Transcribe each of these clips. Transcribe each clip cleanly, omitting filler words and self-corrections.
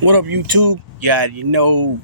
What up, YouTube? Yeah, you know,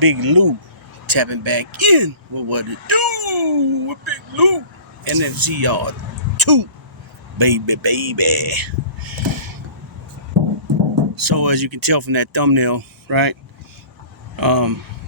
Big Lou tapping back in with what it do with Big Lou. NFCR 2, baby. So, as you can tell from that thumbnail, right?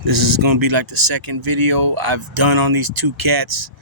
This is going to be like the second video I've done on these two cats.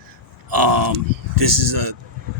This is a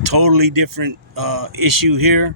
totally different issue here.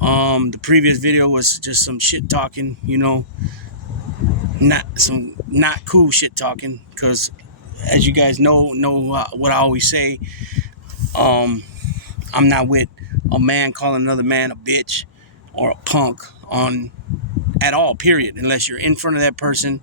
The previous video was just some shit talking, not cool shit talking, because as you guys know what I always say, I'm not with a man calling another man a bitch or a punk on at all, period, unless you're in front of that person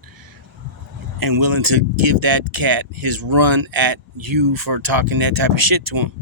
and willing to give that cat his run at you for talking that type of shit to him.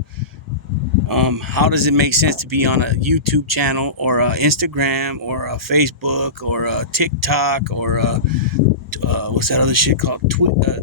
How does it make sense to be on a YouTube channel or a Instagram or a Facebook or a TikTok or a what's that other shit called? Twitter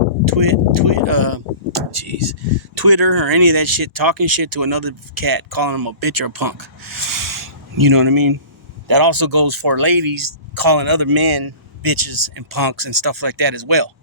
or any of that shit, talking shit to another cat, calling him a bitch or a punk. You know what I mean? That also goes for ladies calling other men bitches and punks and stuff like that as well.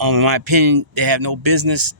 In my opinion, they have no business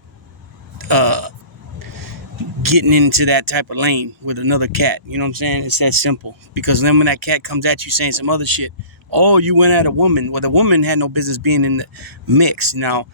getting into that type of lane with another cat. You know what I'm saying? It's that simple. Because then when that cat comes at you saying some other shit, oh, you went at a woman. Well, the woman had no business being in the mix. Now,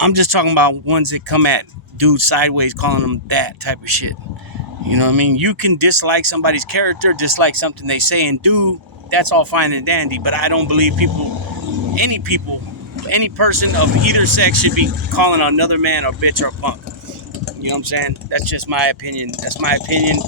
I'm just talking about ones that come at dudes sideways, calling them that type of shit. You know what I mean? You can dislike somebody's character, dislike something they say and do. That's all fine and dandy. But I don't believe any person of either sex should be calling another man a bitch or a punk. You know what I'm saying? That's just my opinion. That's my opinion.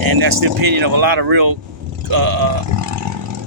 And that's the opinion of a lot of real,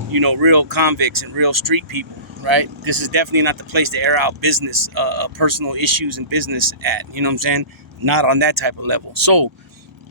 real convicts and real street people, right? This is definitely not the place to air out business, personal issues and business at. You know what I'm saying? Not on that type of level. So,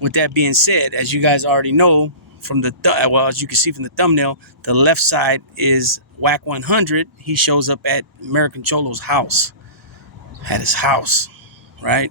with that being said, as you guys already know from as you can see from the thumbnail, the left side is Whack 100. He shows up at American Cholo's house, at his house, right?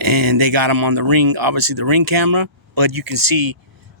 And they got him on the ring, obviously the ring camera, but you can see,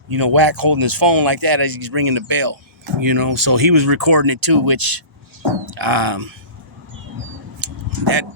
Whack holding his phone like that as he's ringing the bell, so he was recording it too, which that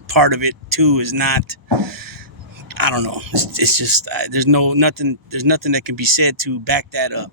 part of it too is not, I don't know. It's just there's nothing that can be said to back that up.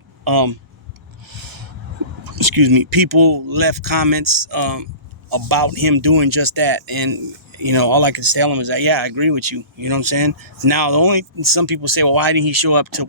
People left comments about him doing just that, and all I can tell him is that, yeah, I agree with you. You know what I'm saying? Now, some people say, well, why didn't he show up to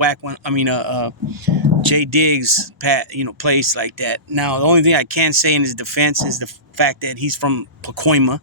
Jay Diggs' place like that? Now, the only thing I can say in his defense is the fact that he's from Pacoima,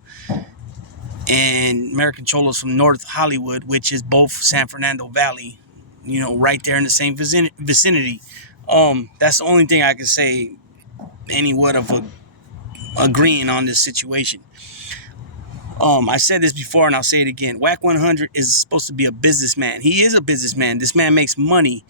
and American Cholo's from North Hollywood, which is both San Fernando Valley, right there in the same vicinity. That's the only thing I can say anywhat of agreeing on this situation. I said this before and I'll say it again. Whack 100 is supposed to be a businessman. He is a businessman. This man makes money.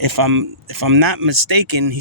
If I'm not mistaken,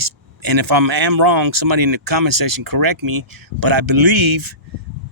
and if I am wrong, somebody in the comment section correct me, but I believe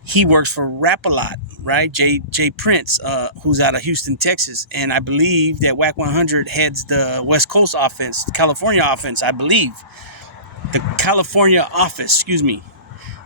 he works for Rap-A-Lot, right? Jay Prince, who's out of Houston, Texas. And I believe that Whack 100 heads the West Coast offense, the California offense, I believe. The California office, excuse me.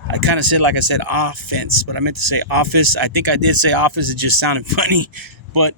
I kind of said, like I said, offense, but I meant to say office. I think I did say office. It just sounded funny. But,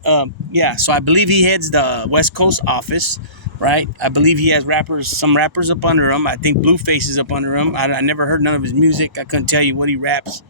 yeah, so I believe he heads the West Coast office, right? I believe he has some rappers up under him. I think Blueface is up under him. I never heard none of his music. I couldn't tell you what he raps.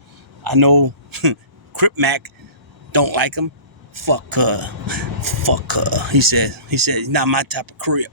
I know Crip Mac don't like him. Fuck her. He said he's not my type of Crip.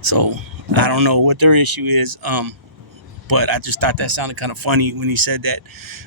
So I don't know what their issue is. But I just thought that sounded kind of funny when he said that.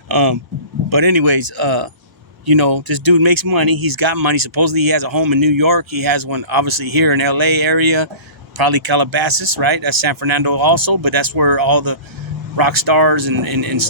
But anyways, this dude makes money. He's got money. Supposedly he has a home in New York. He has one obviously here in LA area, probably Calabasas, right? That's San Fernando also, but that's where all the rock stars and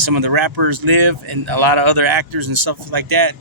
some of the rappers live, and a lot of other actors and stuff like that.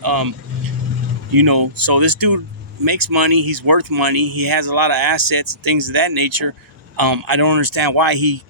So this dude makes money. He's worth money. He has a lot of assets and things of that nature. I don't understand why he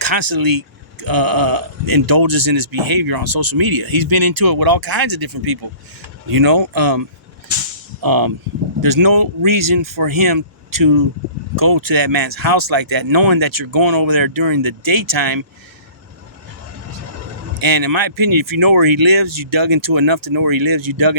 constantly indulges in his behavior on social media. He's been into it with all kinds of different people. There's no reason for him to go to that man's house like that, knowing that you're going over there during the daytime. And in my opinion, if you know where he lives, you dug into enough to know where he lives. You dug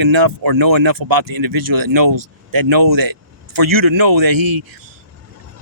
enough or know enough about the individual that for you to know that he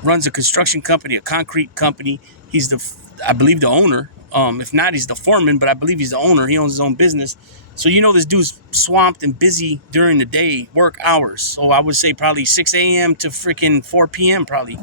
runs a construction company, a concrete company. He's I believe, the owner. If not, he's the foreman, but I believe he's the owner. He owns his own business. So you know this dude's swamped and busy during the day, work hours. So I would say probably 6 a.m. to freaking 4 p.m. probably.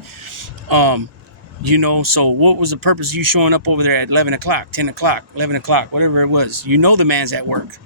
So what was the purpose of you showing up over there at 11 o'clock, 10 o'clock, 11 o'clock, whatever it was? You know the man's at work.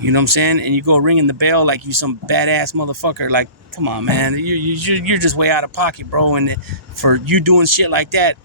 You know what I'm saying? And you go ringing the bell like you some badass motherfucker. Like, come on, man. You're just way out of pocket, bro. And for you doing shit like that,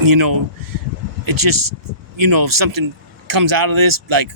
it just, if something comes out of this, like,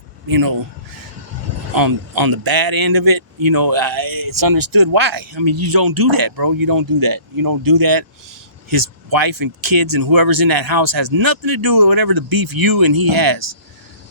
on the bad end of it, it's understood why. I mean, you don't do that, bro. You don't do that. You don't do that. His wife and kids and whoever's in that house has nothing to do with whatever the beef you and he has.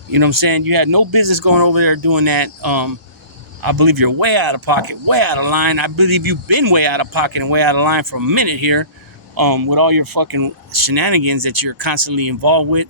You know what I'm saying? You had no business going over there doing that. I believe you're way out of pocket, way out of line. I believe you've been way out of pocket and way out of line for a minute here, with all your fucking shenanigans that you're constantly involved with,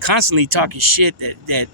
constantly talking shit that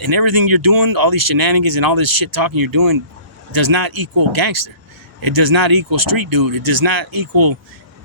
and everything you're doing, all these shenanigans and all this shit talking you're doing does not equal gangster. It does not equal street dude. It does not equal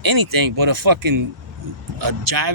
anything but a jive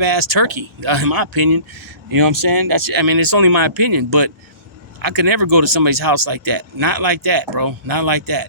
ass turkey, in my opinion. You know what I'm saying? It's only my opinion, but I could never go to somebody's house like that. Not like that, bro. Not like that.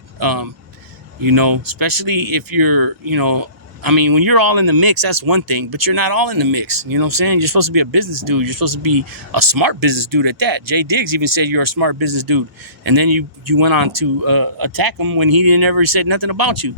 Especially if you're, when you're all in the mix, that's one thing, but you're not all in the mix. You know what I'm saying? You're supposed to be a business dude. You're supposed to be a smart business dude at that. Jay Diggs even said you're a smart business dude. And then you went on to attack him when he didn't ever said nothing about you.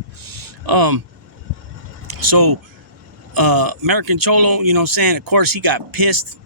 American Cholo, you know what I'm saying? Of course, he got pissed,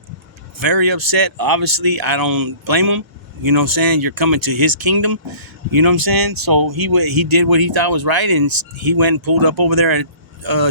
very upset. Obviously, I don't blame him. You know what I'm saying? You're coming to his kingdom. You know what I'm saying? So he did what he thought was right, and he went and pulled up over there at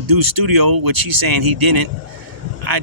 dude's studio, which he's saying he didn't. I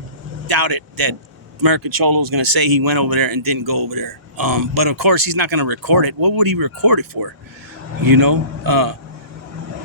doubt it that American Cholo is going to say he went over there and didn't go over there. But of course, he's not going to record it. What would he record it for?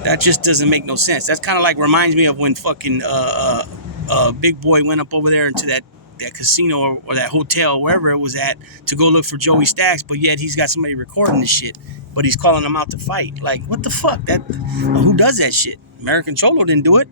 That just doesn't make no sense. That's kind of like reminds me of when fucking Big Boy went up over there into that casino or that hotel, wherever it was at, to go look for Joey Stacks, but yet he's got somebody recording this shit, but he's calling them out to fight. Like, what the fuck? Who does that shit? American Cholo didn't do it.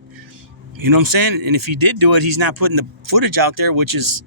You know what I'm saying? And if he did do it, he's not putting the footage out there, which is,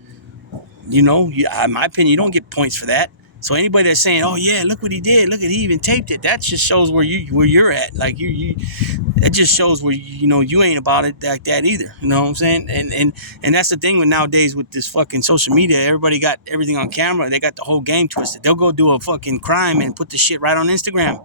in my opinion, you don't get points for that. So anybody that's saying, "Oh yeah, look what he did. Look at he even taped it," that just shows where you're at. Like that just shows where you ain't about it like that either. You know what I'm saying? And that's the thing with nowadays with this fucking social media. Everybody got everything on camera. They got the whole game twisted. They'll go do a fucking crime and put the shit right on Instagram.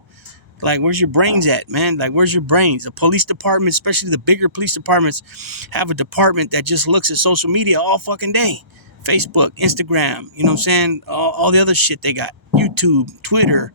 Like, where's your brains at, man? Like, where's your brains? The police department, especially the bigger police departments, have a department that just looks at social media all fucking day. Facebook, Instagram, you know what I'm saying? All the other shit they got. YouTube, Twitter.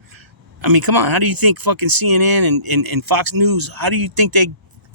I mean, come on. How do you think fucking CNN and Fox News, how do you think they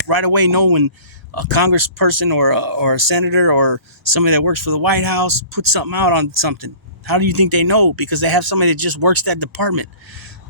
right away know when a congressperson or a senator or somebody that works for the White House puts something out on something? How do you think they know? Because they have somebody that just works that department.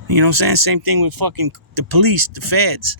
You know what I'm saying? Same thing with fucking the police, the feds.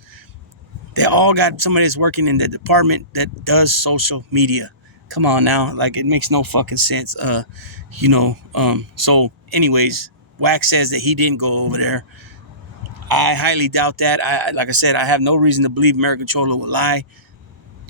They all got somebody that's working in the department that does social media. Come on now, like, it makes no fucking sense. So anyways, Wax says that he didn't go over there. I highly doubt that. Like I said, I have no reason to believe American Cholo would lie.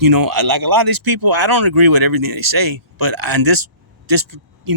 Like a lot of these people, I don't agree with everything they say, but on this, you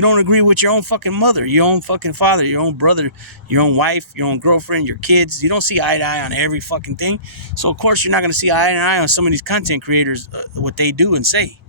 don't agree with your own fucking mother, your own fucking father, your own brother, your own wife, your own girlfriend, your kids. You don't see eye to eye on every fucking thing. So of course you're not going to see eye to eye on some of these content creators, what they do and say,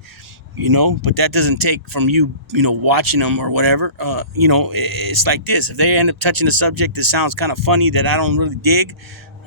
but that doesn't take from you, watching them or whatever. It's like this. If they end up touching a subject that sounds kind of funny that I don't really dig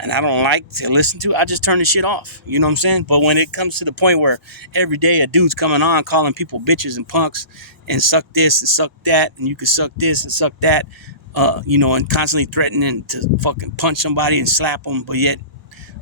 and I don't like to listen to, I just turn the shit off. You know what I'm saying? But when it comes to the point where every day a dude's coming on calling people bitches and punks and suck this and suck that, and you can suck this and suck that, and constantly threatening to fucking punch somebody and slap them, but yet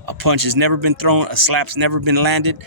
a punch has never been thrown, a slap's never been landed.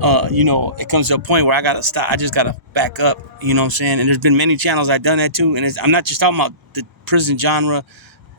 It comes to a point where I gotta stop. I just gotta back up. You know what I'm saying? And there's been many channels I've done that too. And I'm not just talking about the prison genre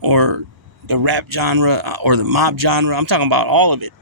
or the rap genre or the mob genre. I'm talking about all of it.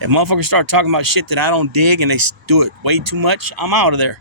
If motherfuckers start talking about shit that I don't dig and they do it way too much, I'm out of there.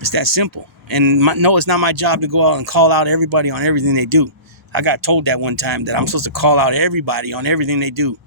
It's that simple. And no, it's not my job to go out and call out everybody on everything they do. I got told that one time that I'm supposed to call out everybody on everything they do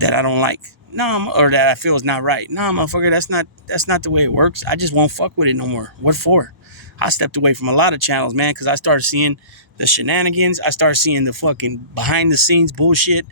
that I don't like. No, or that I feel is not right. No, motherfucker, that's not the way it works. I just won't fuck with it no more. What for? I stepped away from a lot of channels, man, because I started seeing the shenanigans. I started seeing the fucking behind the scenes bullshit.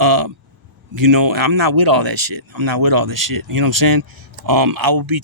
You know, I'm not with all that shit. I'm not with all this shit. You know what I'm saying? I'll be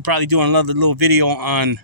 probably doing another little video on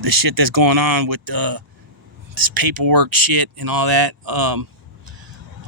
the shit that's going on with this paperwork shit and all that.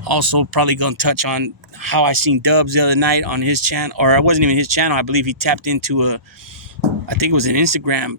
Also, probably gonna touch on how I seen Dubs the other night on his channel, or it wasn't even his channel. I believe he tapped into I think it was an Instagram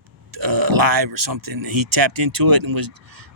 live or something. He tapped into it and was,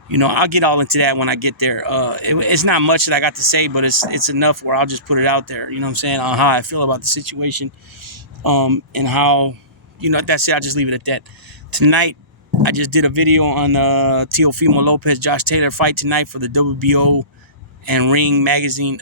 you know, I'll get all into that when I get there. It's not much that I got to say, but it's enough where I'll just put it out there. You know what I'm saying? On how I feel about the situation, and how, you know, that's it. I'll just leave it at that. Tonight, I just did a video on Teofimo Lopez, Josh Taylor fight tonight for the WBO and Ring Magazine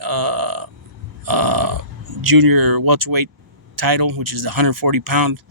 junior welterweight title, which is the 140-pound.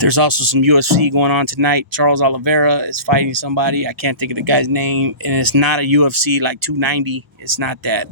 There's also some UFC going on tonight. Charles Oliveira is fighting somebody. I can't think of the guy's name. And it's not a UFC like 290. It's not that.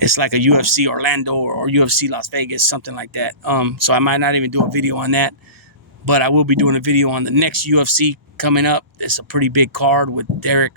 It's like a UFC Orlando or UFC Las Vegas, something like that. So I might not even do a video on that. But I will be doing a video on the next UFC coming up. It's a pretty big card with Derek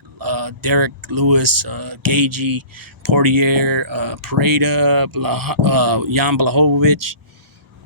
Lewis, Gagey, Portier, Pereira, Jan Blachowicz.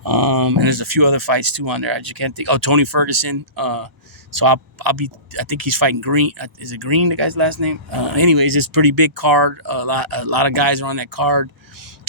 And there's a few other fights too on there. I just can't think. Oh, Tony Ferguson. So I'll be. I think he's fighting Green. Is it Green, the guy's last name? Anyways, it's a pretty big card. A lot of guys are on that card.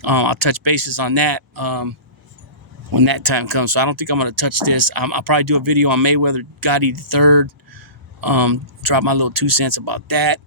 I'll touch bases on that when that time comes. So I don't think I'm gonna touch this. I'll probably do a video on Mayweather Gotti III. Drop my little 2 cents about that.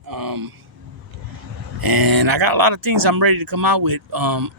And I got a lot of things I'm ready to come out with.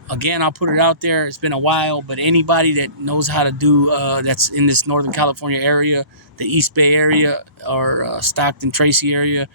Again, I'll put it out there. It's been a while, but anybody that knows how to do that's in this Northern California area, the East Bay area, or Stockton, Tracy area,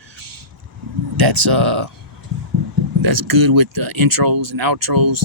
that's good with intros and outros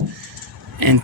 and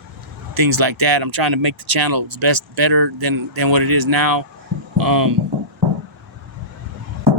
things like that. I'm trying to make the channel better than what it is now.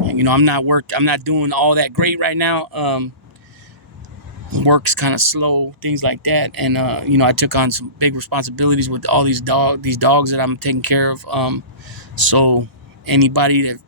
You know, I'm not doing all that great right now. Work's kind of slow, things like that, and you know, I took on some big responsibilities with all these dogs that I'm taking care of. So anybody that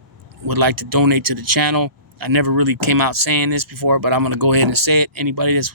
would like to donate to the channel, I never really came out saying this before, but I'm gonna go ahead and say it. Anybody that's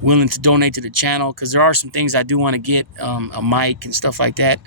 willing to donate to the channel, because there are some things I do want to get, a mic and stuff like that.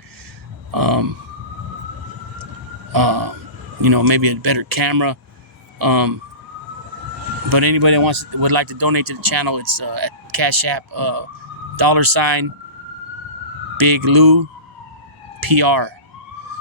You know, maybe a better camera. But anybody that would like to donate to the channel, it's at Cash App, $ Big Lou PR.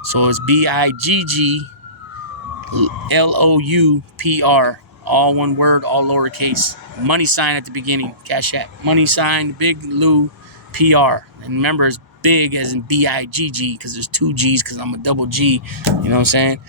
So it's BIGGLOUPR, all one word, all lowercase. Money sign at the beginning, Cash App. Money sign, Big Lou PR. And remember, it's big as in BIGG, because there's 2 G's, because I'm a double G. You know what I'm saying?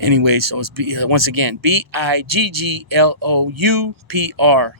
Anyway, so it's once again BIGGLOUPR,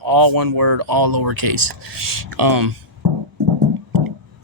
all one word, all lowercase.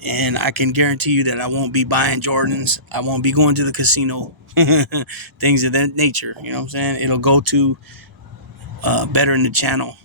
And I can guarantee you that I won't be buying Jordans. I won't be going to the casino, things of that nature. You know what I'm saying? It'll go to bettering the channel.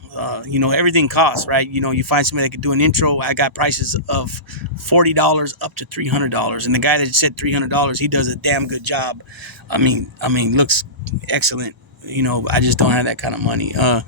You know, everything costs, right? You know, you find somebody that can do an intro. I got prices of $40 up to $300, and the guy that said $300, he does a damn good job. I mean, looks excellent. You know, I just don't have that kind of money. The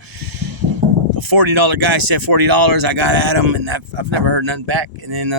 $40 guy said $40. I got at him, and I've never heard nothing back. And then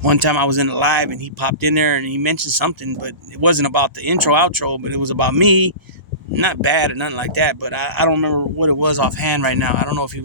one time I was in a live, and he popped in there, and he mentioned something, but it wasn't about the intro, outro, but it was about me. Not bad or nothing like that, but I don't remember what it was offhand right now. I don't know if he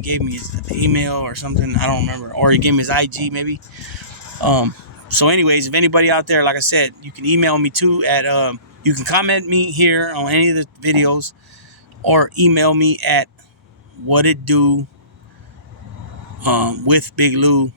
gave me his email or something. I don't remember, or he gave me his IG maybe. So anyways, if anybody out there, like I said, you can email me too at you can comment me here on any of the videos, or email me at whatitdo with Big Lou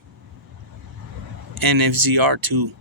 NFZR2,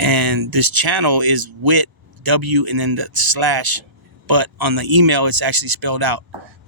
and this channel is with W and then the slash but on the email it's actually spelled out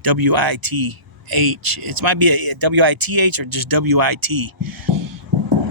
WITH. It might be a WITH or just WIT,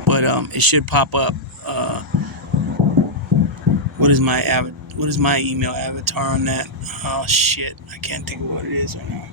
but it should pop up. What is my email avatar on that? Oh shit, I can't think of what it is right now.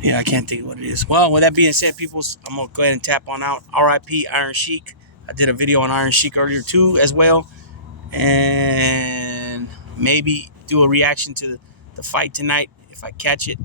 Yeah, I can't think of what it is. Well, with that being said, people, I'm gonna go ahead and tap on out. RIP Iron Sheik. I did a video on Iron Sheik earlier too, as well, and maybe do a reaction to the fight tonight if I catch it,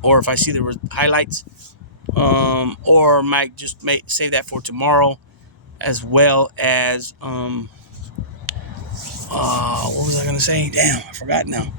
or if I see the highlights, or might just save that for tomorrow, as well as what was I gonna say? Damn, I forgot now.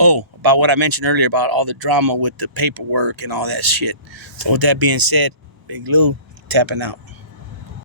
Oh, about what I mentioned earlier about all the drama with the paperwork and all that shit. So with that being said, Big Lou tapping out.